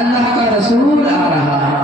اللہ کا رسول آ رہا ہے۔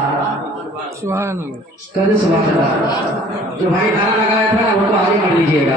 سبحان اللہ۔ کہتے سبحان اللہ۔ جو بھائی نعرہ لگایا تھا وہ تو آگے کر لیجیے گا،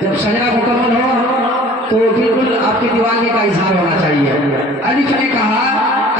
جب سجدہ مکمل ہو تو بالکل آپ کے دیوانے کا اظہار ہونا چاہیے۔ الف نے کہا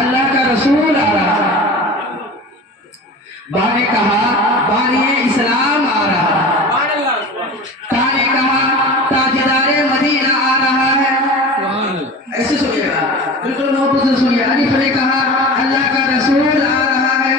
اللہ کا رسول آ رہا ہے، با نے کہا بانی اسلام آ رہا ہے، تا نے کہا تاجدار مدینہ آ رہا ہے۔ ایسے سنیے گا، بالکل محبت سے سنیے۔ الف نے کہا اللہ کا رسول آ رہا ہے،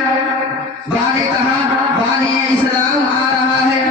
با نے کہا بانی اسلام آ رہا ہے،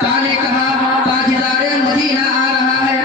تا نے کہا تاجدار مدینہ آ رہا ہے،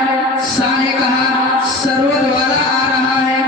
سا نے کہا سرور والا آ رہا ہے،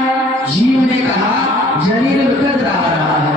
جیم نے کہا جلیل القدر آ رہا ہے،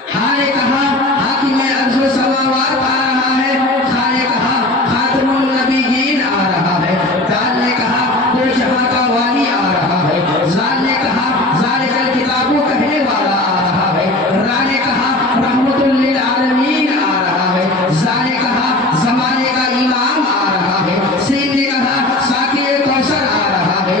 ہاں نے کہا حاکم عرش و سماوات آ رہا ہے، خا نے کہا خاتم النبیین آ رہا ہے، دال نے کہا دو جہاں کا والی آ رہا ہے، زال نے کہا ذالک الکتاب کہنے والا آ رہا ہے، را نے کہا رحمت للعالمین آ رہا ہے، زا نے کہا زمانے کا امام آ رہا ہے، سین نے کہا ساقی کوثر آ رہا ہے،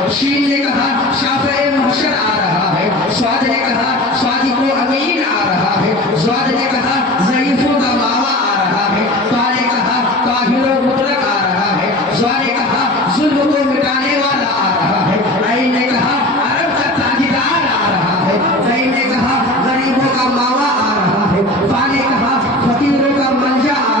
شین نے کہا شافع محشر آ رہا ہے، صاد نے کہا صادق و امین آ رہا ہے، زاد نے کہا ضعیفوں کا ماوا آ رہا ہے، تا نے کہا طاہر و مطلق آ رہا ہے، زا نے کہا ظلم کو مٹانے والا آ رہا ہے، عین نے کہا عرب کا تاجدار آ رہا ہے، عین نے کہا غریبوں کا ماوا آ رہا ہے، فا نے کہا فقیروں کا منجا آ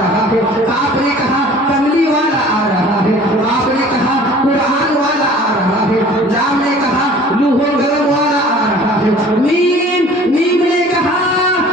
رہا ہے، آپ نے کہا کملی والا آ رہا ہے، آپ نے کہا قرآن والا آ رہا ہے، لام نے کہا لوح و قلم والا آ رہا ہے، میم نے کہا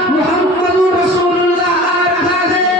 محمد رسول اللہ آ رہا ہے،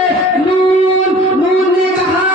نون نے کہا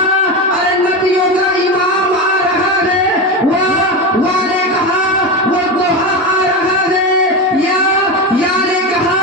نبیوں کا امام آ رہا ہے، وا نے کہا والضحیٰ آ رہا ہے، یا نے کہا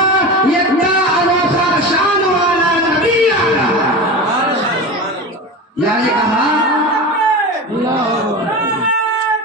یکتا انوکھا شان والا نبی آ رہا ہے، یا نے کہا اللہ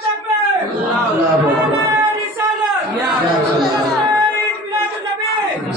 اکبر، یا رسول اللہ،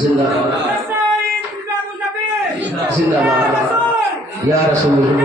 زندہ باد، زندہ باد، یا رسول،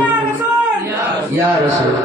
یا رسول،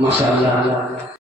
ماشاء اللہ۔